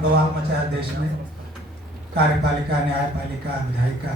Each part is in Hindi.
बवाल मचा है देश में, कार्यपालिका, न्यायपालिका, विधायिका।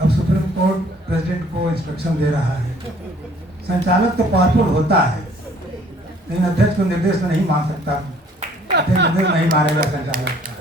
अब सुप्रीम कोर्ट प्रेसिडेंट को इंस्ट्रक्शन दे रहा है। संचालक तो पावरफुल होता है, लेकिन अध्यक्ष को निर्देश नहीं मान सकता। अध्यक्ष निर्देश नहीं मारेगा संचालक का।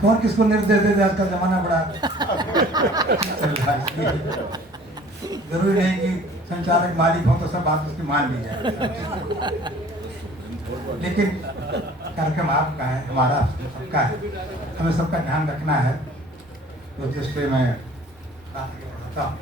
कौन किसको निर्देश दे? आजकल जमाना बड़ा चल रहा है। जरूरी नहीं कि संचालक मालिक हो तो सब बात उसकी मान ली जाए, लेकिन कार्यक्रम आपका है, हमारा सबका है, हमें सबका ध्यान रखना है। तो जिससे मैं बताता हूँ,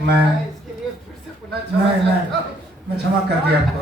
मैं इसके लिए फिर से पुनः मैं क्षमा कर दिया आपको।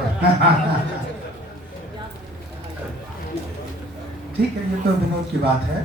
ठीक है, ये तो विनोद की बात है।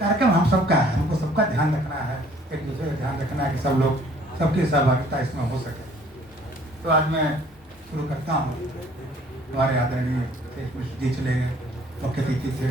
कार्यक्रम हम सबका है, हमको सबका ध्यान रखना है, एक दूसरे का ध्यान रखना है कि सब लोग, सबकी सहभागिता इसमें हो सके। तो आज मैं शुरू करता हूँ। हमारे आदरणीय तेज मिश्र जी चले गए, मुख्य अतिथि थे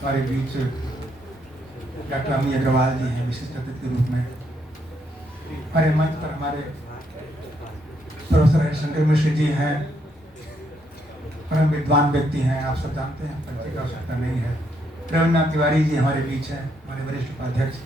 हमारे बीच। डॉक्टर अमी अग्रवाल जी हैं विशिष्ट अतिथि के रूप में। हमारे मंच पर हमारे प्रोफेसर हरिशंकर मिश्र जी हैं, परम विद्वान व्यक्ति हैं, आप सब जानते हैं, परिचय की आवश्यकता नहीं है। रविन्द्रनाथ तिवारी जी हमारे बीच हैं, हमारे वरिष्ठ उपाध्यक्ष।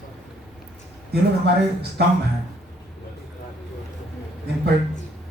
ये लोग हमारे स्तंभ हैं, जिन पर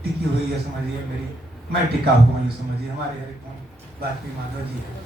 टिकी हुई है, समझिए मेरी, मैं टिका हुआ हूँ, ये समझिए। हमारे हरिकोम वाजपेयी माधव जी हैं,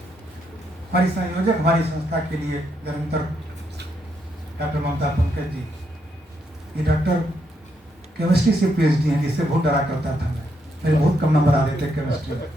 हमारी संयोजक हमारी संस्था के लिए निरंतर डॉक्टर ममता पंकज जी। ये डॉक्टर केमिस्ट्री से पीएचडी हैं, जिससे बहुत डरा करता था मैं, मेरे बहुत कम नंबर आ रहे थे केमिस्ट्री में,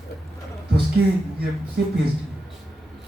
तो उसकी ये पीएचडी।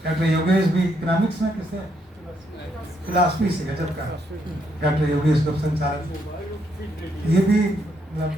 डॉक्टर योगेश भी इकोनॉमिक्स में, किसे फिलॉसफी से गजब का डॉक्टर योगेश गुप्त संचालक, ये भी मतलब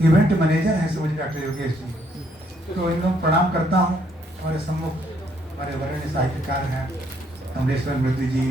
इवेंट मैनेजर हैं, समझ डॉक्टर योगेश जी। तो इन लोग प्रणाम करता हूँ। हमारे सम्मुख हमारे वरिष्ठ साहित्यकार हैं कमलेश्वर मृदु जी,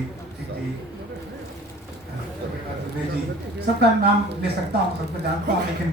जी, सबका नाम ले सकता हूँ, सबको जानता हूँ, लेकिन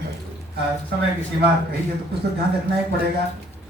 समय की सीमा कही है तो कुछ तो ध्यान रखना ही पड़ेगा।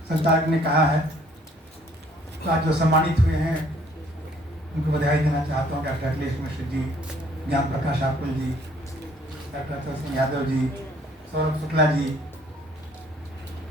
संचालक ने कहा है। तो आज जो सम्मानित हुए हैं उनको बधाई देना चाहता हूँ। डॉक्टर अखिलेश मिश्र जी, ज्ञान प्रकाश आकुल जी, डॉक्टर अतुल सिंह यादव जी, सौरभ शुक्ला जी,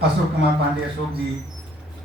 अशोक कुमार पांडे अशोक जी,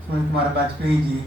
सुनील कुमार वाजपेयी जी,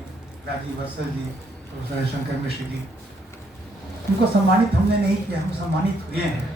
राजीव वत्सल जी, प्रोफेसर शंकर मिश्र जी। उनको सम्मानित हमने नहीं किया, हम सम्मानित हुए हैं।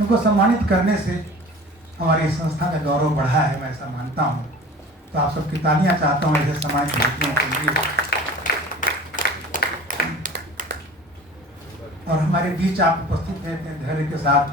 उनको सम्मानित करने से हमारी संस्था का गौरव बढ़ा है, मैं ऐसा मानता हूँ। तो आप सबकी तालियां चाहता हूँ ऐसे समाज व्यक्तियों के लिए। और हमारे बीच आप उपस्थित हैं, इतने धैर्य के साथ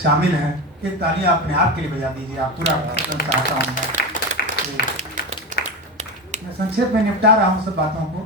शामिल हैं, एक तालियां अपने आप के लिए बजा दीजिए। आप पूरा चाहता हूँ मैं संक्षेप में निपटा रहा हूँ सब बातों को।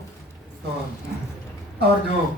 तो और जो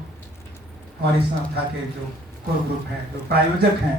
हमारी संस्था के जो कोर ग्रुप हैं, जो प्रायोजक हैं,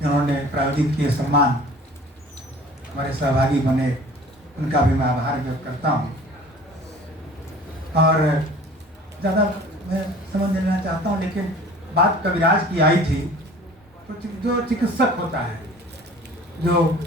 जिन्होंने प्रायोजित किए सम्मान, हमारे सहभागी बने, उनका भी मैं आभार व्यक्त करता हूँ। और ज़्यादा मैं समझ लेना चाहता हूँ, लेकिन बात कविराज की आई थी। तो जो चिकित्सक होता है, जो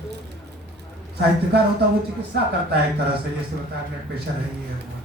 साहित्यकार होता है, वो चिकित्सा करता है एक तरह से, जैसे होता है ब्लड प्रेशर है, ये है।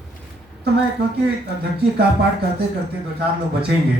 तो मैं, क्योंकि अध्यक्ष जी का पाठ करते करते 2-4 लोग बचेंगे,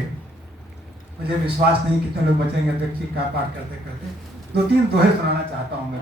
मुझे विश्वास नहीं कितने लोग बचेंगे अध्यक्ष जी का पाठ करते करते, 2-3 दोहे सुनाना चाहता हूँ मैं।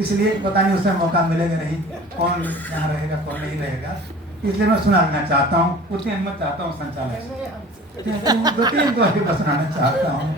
इसलिए पता नहीं उसे मौका मिलेगा नहीं, कौन यहाँ रहेगा कौन नहीं रहेगा, इसलिए मैं सुना देना चाहता हूँ। उतनी हिम्मत चाहता हूँ संचालक से, 2-3 दोहे बस सुनाना चाहता हूँ।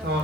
तो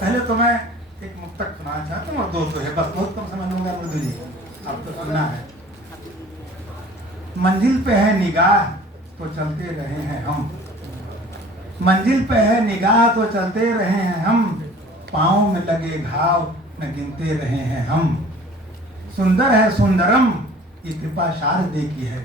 पहले तो मैं एक मुक्तक सुनाना चाहता हूँ और 2 दोहे बस, बहुत कम समय लूंगा मृदु जी, आपको सुनना है। मंजिल पे है निगाह तो चलते रहे हैं हम, मंजिल पे है निगाह तो चलते रहे हैं हम, पाँव में लगे घाव न गिनते रहे हैं हम। सुंदर है सुंदरम ये कृपा शारदे की है,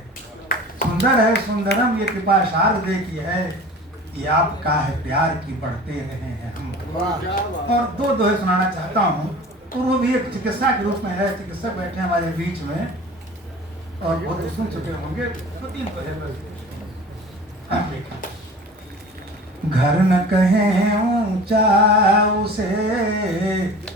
सुंदर है सुंदरम ये कृपा शारदे की है, ये आपका है प्यार की बढ़ते रहे हैं हम। और 2 दोहे सुनाना चाहता हूँ, और वो भी एक चिकित्सा के रूप में है। चिकित्सक बैठे हमारे बीच में और बहुत सुन चुके होंगे। 2-3 दोहे घर न कहे ऊंचा उसे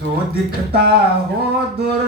जो दिखता हो दूर,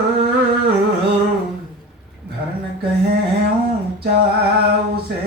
घर न कहे ऊंचा उसे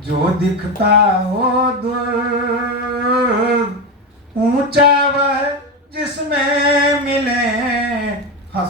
जो दिखता हो दूर, ऊंचा वह जिसमें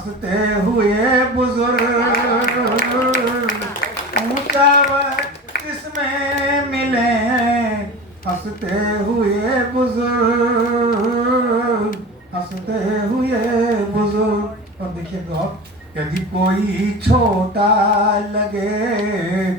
हंसते हुए बुजुर्ग, ऊंचा किसमें मिले हंसते हुए बुजुर्ग, हंसते हुए बुजुर्ग। और देखिए तो यदि कोई छोटा लगे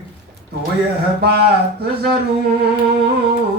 तो यह बात जरूर,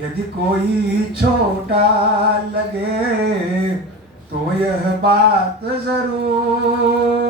यदि कोई छोटा लगे तो यह बात जरूर,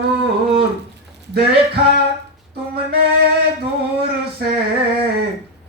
देखा तुमने दूर से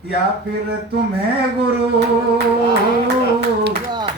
या फिर तुम्हें गुरु,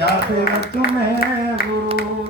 या फिर तुम्हें गुरु,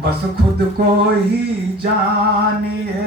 बस खुद को ही जानिए,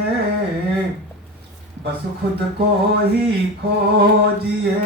बस खुद को ही खोजिए,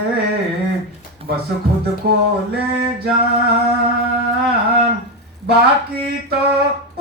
बस खुद को ले जान, बाकी तो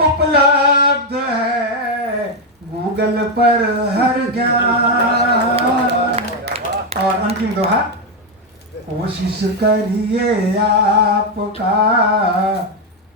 उपलब्ध है गूगल पर हर ज्ञान। और अंतिम दोहा, कोशिश करिए आपका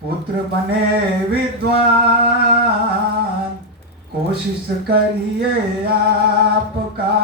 पुत्र बने विद्वान, कोशिश करिए आपका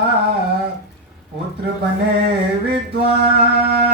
पुत्र बने विद्वान,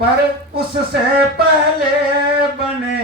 पर उससे पहले बने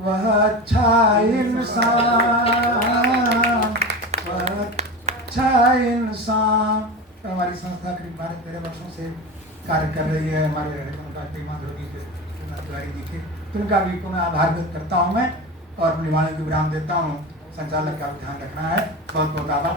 वह अच्छा इंसान, वह अच्छा इंसान। हमारी संस्था करीब 12-13 वर्षों से कार्य कर रही है। हमारे माधवी तिवारी जी थे, तो उनका भी पुनः आभार व्यक्त करता हूँ मैं और अपनी वाणी को विराम देता हूँ। संचालक का ध्यान रखना है। बहुत बहुत आभार।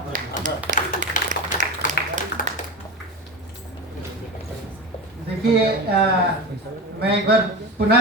देखिए मैं एक बार पुनः